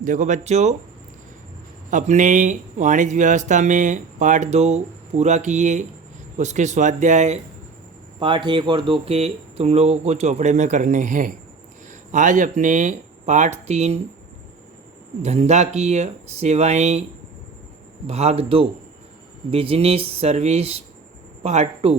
देखो बच्चों, अपने वाणिज्य व्यवस्था में पाठ 2 पूरा किए। उसके स्वाध्याय पाठ 1 और 2 के तुम लोगों को चौपड़े में करने हैं। आज अपने पाठ 3 धंधाकीय सेवाएं भाग 2 बिजनेस सर्विस पार्ट 2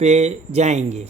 पे जाएंगे।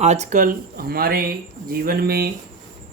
आजकल हमारे जीवन में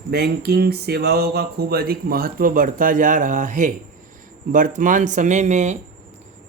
बैंकिंग सेवाओं का खूब अधिक महत्व बढ़ता जा रहा है। वर्तमान समय में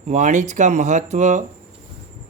वाणिज्य का महत्व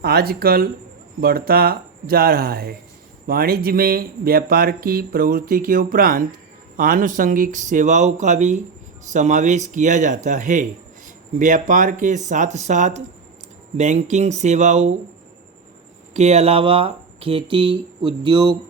आजकल बढ़ता जा रहा है। वाणिज्य में व्यापार की प्रवृत्ति के उपरांत आनुषंगिक सेवाओं का भी समावेश किया जाता है। व्यापार के साथ साथ बैंकिंग सेवाओं के अलावा खेती, उद्योग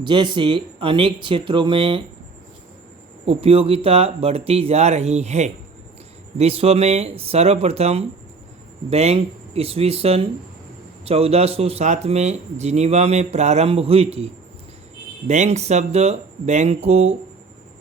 जैसे अनेक क्षेत्रों में उपयोगिता बढ़ती जा रही है। विश्व में सर्वप्रथम बैंक ईस्वी सन 1407 में जिनीवा में प्रारंभ हुई थी। बैंक शब्द बैंकों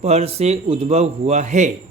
पर से उद्भव हुआ है।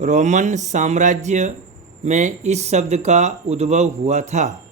रोमन साम्राज्य में इस शब्द का उद्भव हुआ था,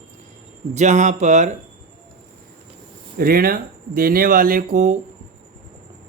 जहाँ पर ऋण देने वाले को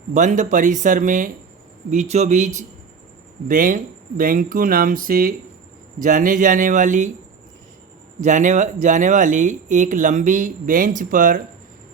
बंद परिसर में बीचों बीच बैंकू नाम से जाने वाली एक लंबी बेंच पर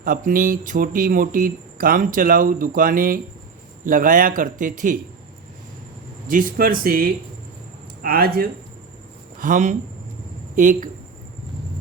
अपनी छोटी मोटी काम चलाऊ दुकानें लगाया करते थे, जिस पर से आज हम एक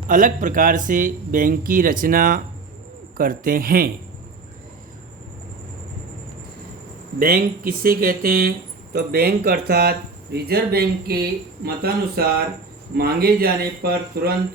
अलग प्रकार से बैंक की रचना करते हैं। बैंक किसे कहते हैं? तो बैंक अर्थात रिजर्व बैंक के मतानुसार मांगे जाने पर तुरंत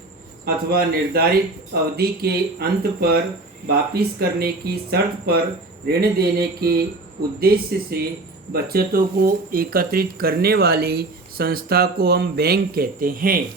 अथवा निर्धारित अवधि के अंत पर वापिस करने की शर्त पर ऋण देने के उद्देश्य से बचतों को एकत्रित करने वाली संस्था को हम बैंक कहते हैं।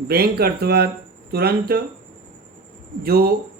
बैंक अर्थात तुरंत जो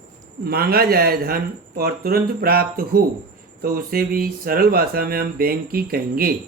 मांगा जाए धन और तुरंत प्राप्त हो, तो उसे भी सरल भाषा में हम बैंक ही कहेंगे।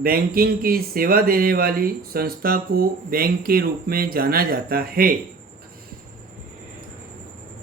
बैंकिंग की सेवा देने वाली संस्था को बैंक के रूप में जाना जाता है।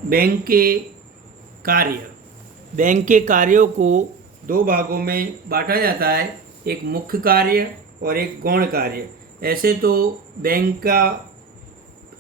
बैंक के कार्य, बैंक के कार्यों को 2 भागों में बांटा जाता है, एक मुख्य कार्य और एक गौण कार्य। ऐसे तो बैंक का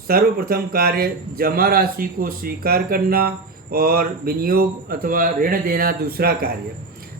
सर्वप्रथम कार्य जमा राशि को स्वीकार करना और विनियोग अथवा ऋण देना दूसरा कार्य,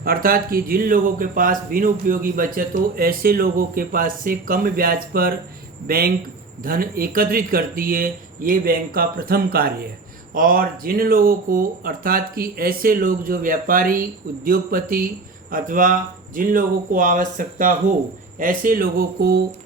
अर्थात कि जिन लोगों के पास बिन उपयोगी बचत हो, ऐसे लोगों के पास से कम ब्याज पर बैंक धन एकत्रित करती है, ये बैंक का प्रथम कार्य है। और जिन लोगों को, अर्थात कि ऐसे लोग जो व्यापारी, उद्योगपति अथवा जिन लोगों को आवश्यकता हो, ऐसे लोगों को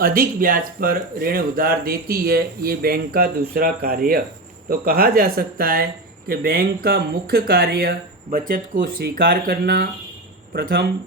अधिक ब्याज पर ऋण उधार देती है, ये बैंक का दूसरा कार्य। तो कहा जा सकता है कि बैंक का मुख्य कार्य बचत को स्वीकार करना प्रथम,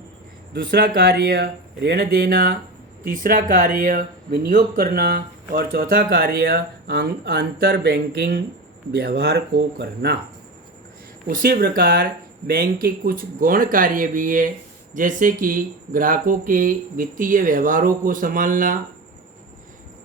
दूसरा कार्य ऋण देना, तीसरा कार्य विनियोग करना और चौथा कार्य अंतर बैंकिंग व्यवहार को करना। उसी प्रकार बैंक के कुछ गौण कार्य भी है, जैसे कि ग्राहकों के वित्तीय व्यवहारों को संभालना,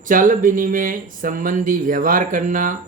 चल विनिमय संबंधी व्यवहार करना,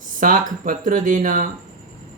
साख पत्र देना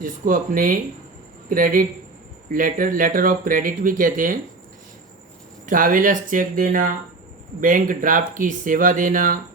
जिसको अपने क्रेडिट लेटर ऑफ क्रेडिट भी कहते हैं, ट्रैवलर्स चेक देना, बैंक ड्राफ्ट की सेवा देना,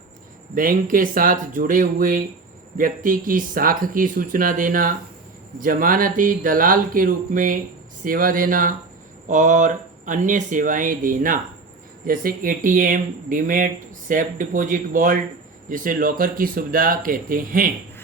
बैंक के साथ जुड़े हुए व्यक्ति की साख की सूचना देना, जमानती दलाल के रूप में सेवा देना और अन्य सेवाएं देना, जैसे ATM, demat, safe deposit vault, जिसे लॉकर की सुविधा कहते हैं।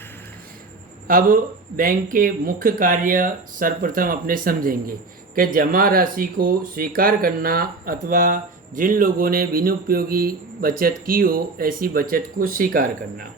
अब बैंक के मुख्य कार्य सर्वप्रथम अपने समझेंगे कि जमा राशि को स्वीकार करना अथवा जिन लोगों ने बिन उपयोगी बचत की हो, ऐसी बचत को स्वीकार करना।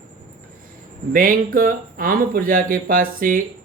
बैंक आम प्रजा के पास से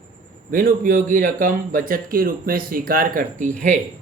बिन उपयोगी रकम बचत के रूप में स्वीकार करती है।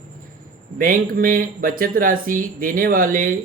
बैंक में बचत राशि देने वाले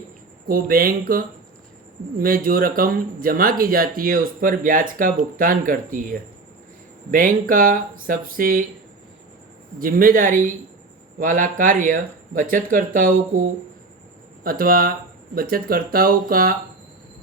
को बैंक में जो रकम जमा की जाती है उस पर ब्याज का भुगतान करती है। बैंक का सबसे जिम्मेदारी वाला कार्य बचतकर्ताओं को अथवा बचतकर्ताओं का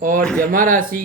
और जमा राशि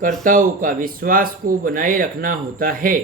कर्ताओं का विश्वास को बनाए रखना होता है।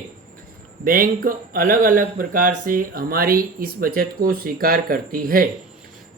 बैंक अलग अलग प्रकार से हमारी इस बचत को स्वीकार करती है।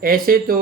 ऐसे तो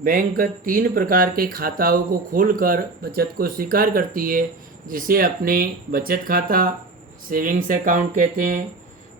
बैंक 3 प्रकार के खाताओं को खोलकर बचत को स्वीकार करती है, जिसे अपने बचत खाता सेविंग्स अकाउंट कहते हैं,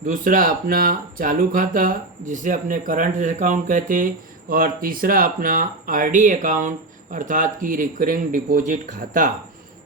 दूसरा अपना चालू खाता जिसे अपने करंट अकाउंट कहते हैं, और तीसरा अपना आरडी अकाउंट अर्थात कि रिकरिंग डिपॉजिट खाता।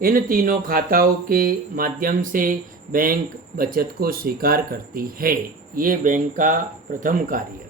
इन तीनों खाताओं के माध्यम से बैंक बचत को स्वीकार करती है। ये बैंक का प्रथम कार्य।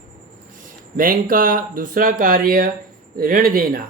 बैंक का दूसरा कार्य ऋण देना।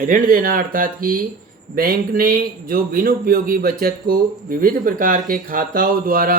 ऋण देना अर्थात कि बैंक ने जो बिन उपयोगी बचत को विविध प्रकार के खाताओं द्वारा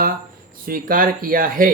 स्वीकार किया है,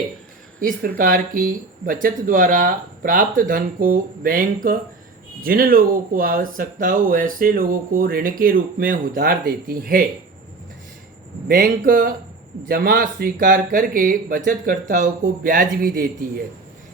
इस प्रकार की बचत द्वारा प्राप्त धन को बैंक जिन लोगों को आवश्यकता हो ऐसे लोगों को ऋण के रूप में उधार देती है। बैंक जमा स्वीकार करके बचतकर्ताओं को ब्याज भी देती है।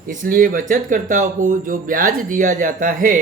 इसलिए बचतकर्ताओं को जो ब्याज दिया जाता है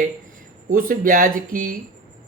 उस ब्याज की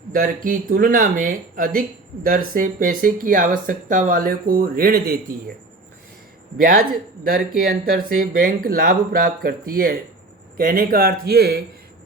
दर की तुलना में अधिक दर से पैसे की आवश्यकता वाले को ऋण देती है। ब्याज दर के अंतर से बैंक लाभ प्राप्त करती है। कहने का अर्थ ये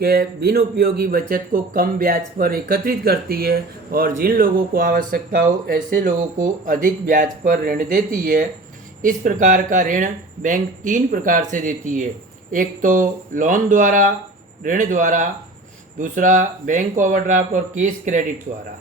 कि बिन उपयोगी बचत को कम ब्याज पर एकत्रित करती है और जिन लोगों को आवश्यकता हो ऐसे लोगों को अधिक ब्याज पर ऋण देती है। इस प्रकार का ऋण बैंक 3 प्रकार से देती है। एक तो लोन द्वारा, ऋण द्वारा, दूसरा बैंक ओवरड्राफ्ट और केस क्रेडिट द्वारा।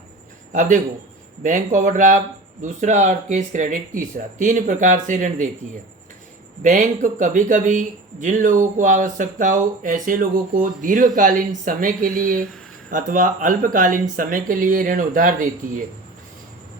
अब देखो, बैंक ओवरड्राफ्ट दूसरा और केस क्रेडिट तीसरा, 3 प्रकार से ऋण देती है। बैंक कभी कभी जिन लोगों को आवश्यकता हो ऐसे लोगों को दीर्घकालीन समय के लिए अथवा अल्पकालीन समय के लिए ऋण उधार देती है।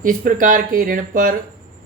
इस प्रकार के ऋण पर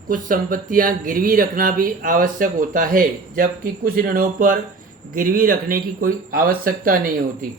कुछ संपत्तियां गिरवी रखना भी आवश्यक होता है, जबकि कुछ ऋणों पर गिरवी रखने की कोई आवश्यकता नहीं होती।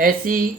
ऐसी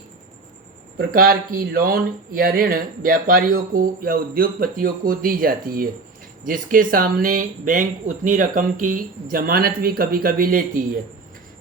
प्रकार की लोन या ऋण व्यापारियों को या उद्योगपतियों को दी जाती है, जिसके सामने बैंक उतनी रकम की जमानत भी कभी कभी लेती है।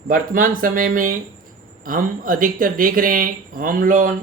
वर्तमान समय में हम अधिकतर देख रहे हैं home loan,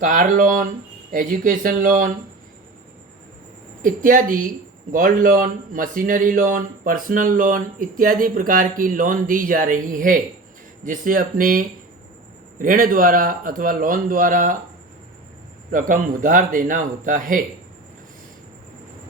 car loan, education loan इत्यादि, gold loan, machinery loan, personal loan इत्यादि प्रकार की लोन दी जा रही है, जिससे अपने ऋण द्वारा अथवा लोन द्वारा रकम उधार देना होता है।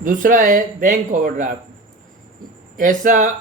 दूसरा है बैंक ओवरड्राफ्ट।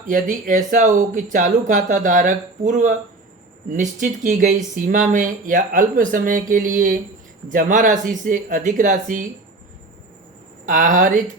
यदि ऐसा हो कि चालू खाता धारक पूर्व निश्चित की गई सीमा में या अल्प समय के लिए जमा राशि से अधिक राशि आहरित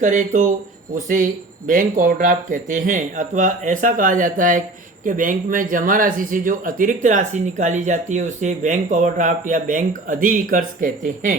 करे तो उसे बैंक ओवरड्राफ्ट कहते हैं। अथवा ऐसा कहा जाता है कि बैंक में जमा राशि से जो अतिरिक्त राशि निकाली जाती है उसे बैंक ओवरड्राफ्ट या बैंक अधिविकर्ष कहते हैं।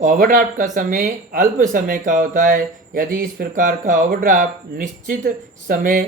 ओवरड्राफ्ट का समय अल्प समय का होता है। यदि इस प्रकार का ओवरड्राफ्ट निश्चित समय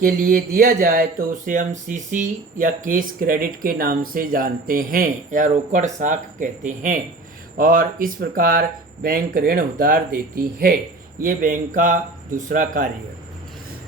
के लिए दिया जाए तो उसे हम सीसी या केस क्रेडिट के नाम से जानते हैं या रोकड़ साख कहते हैं, और इस प्रकार बैंक ऋण उधार देती है। ये बैंक का दूसरा कार्य।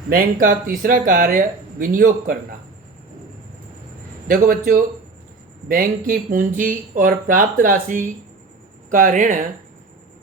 बैंक का तीसरा कार्य विनियोग करना। देखो बच्चों, बैंक की पूंजी और प्राप्त राशि का ऋण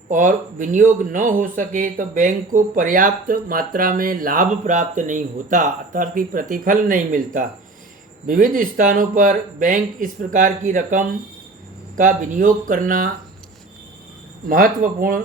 और विनियोग न हो सके तो बैंक को पर्याप्त मात्रा में लाभ प्राप्त नहीं होता, अर्थात कि प्रतिफल नहीं मिलता। विविध स्थानों पर बैंक इस प्रकार की रकम का विनियोग करना महत्वपूर्ण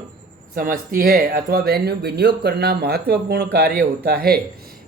समझती है अथवा विनियोग करना महत्वपूर्ण कार्य होता है।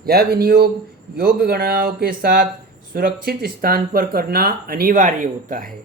यह विनियोग योग्य गणनाओं के साथ सुरक्षित स्थान पर करना अनिवार्य होता है।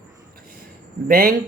बैंक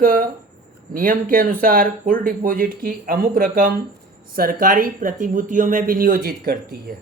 नियम के अनुसार कुल डिपॉजिट की अमुक रकम सरकारी प्रतिभूतियों में विनियोजित करती है,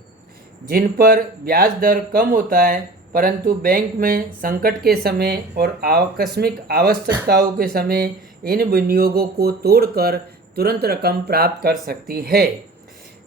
जिन पर ब्याज दर कम होता है, परंतु बैंक में संकट के समय और आकस्मिक आवश्यकताओं के समय इन विनियोगों को तोड़कर तुरंत रकम प्राप्त कर सकती है।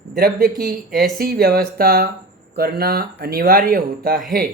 द्रव्य की ऐसी व्यवस्था करना अनिवार्य होता है।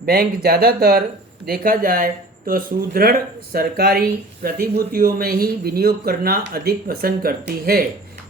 बैंक ज़्यादातर देखा जाए तो सुदृढ़ सरकारी प्रतिभूतियों में ही विनियोग करना अधिक पसंद करती है,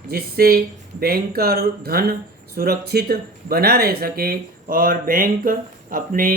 जिससे बैंक का धन सुरक्षित बना रह सके और बैंक अपने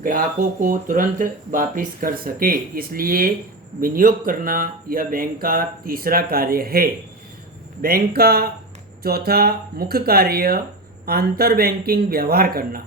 ग्राहकों को तुरंत वापस कर सके। इसलिए विनियोग करना यह बैंक का तीसरा कार्य है। बैंक का चौथा मुख्य कार्य अंतर बैंकिंग व्यवहार करना।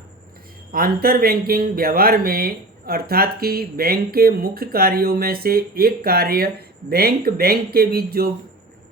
अंतर बैंकिंग व्यवहार में अर्थात कि बैंक के मुख्य कार्यों में से एक कार्य बैंक के बीच जो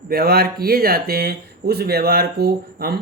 व्यवहार किए जाते हैं उस व्यवहार को हम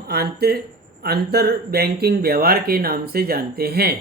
अंतर बैंकिंग व्यवहार के नाम से जानते हैं।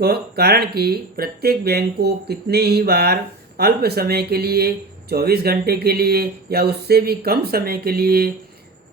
कारण कि प्रत्येक बैंक को कितने ही बार अल्प समय के लिए 24 घंटे के लिए या उससे भी कम समय के लिए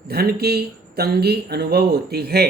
धन की तंगी अनुभव होती है।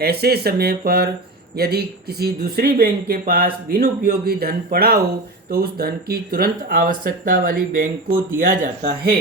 ऐसे समय पर यदि किसी दूसरी बैंक के पास बिन उपयोगी धन पड़ा हो तो उस धन की तुरंत आवश्यकता वाली बैंक को दिया जाता है।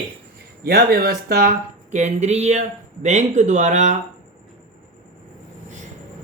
यह व्यवस्था केंद्रीय बैंक द्वारा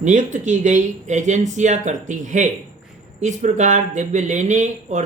नियुक्त की गई एजेंसियां करती है। इस प्रकार द्रव्य लेने और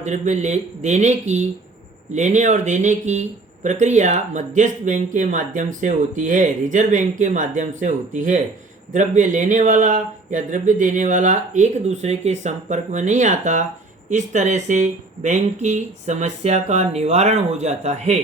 देने की प्रक्रिया मध्यस्थ बैंक के माध्यम से होती है, रिजर्व बैंक के माध्यम से होती है। द्रव्य लेने वाला या द्रव्य देने वाला एक दूसरे के संपर्क में नहीं आता। इस तरह से बैंक की समस्या का निवारण हो जाता है।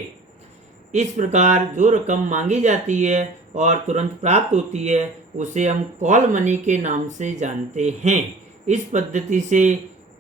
इस प्रकार जो रकम मांगी जाती है और तुरंत प्राप्त होती है उसे हम कॉल मनी के नाम से जानते हैं। इस पद्धति से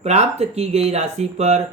प्राप्त की गई राशि पर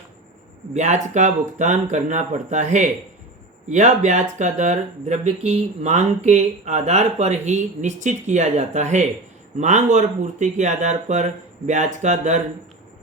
ब्याज का भुगतान करना पड़ता है। यह ब्याज का दर द्रव्य की मांग के आधार पर ही निश्चित किया जाता है। मांग और पूर्ति के आधार पर ब्याज का दर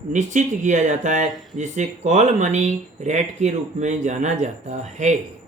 निश्चित किया जाता है, जिसे कॉल मनी रेट के रूप में जाना जाता है।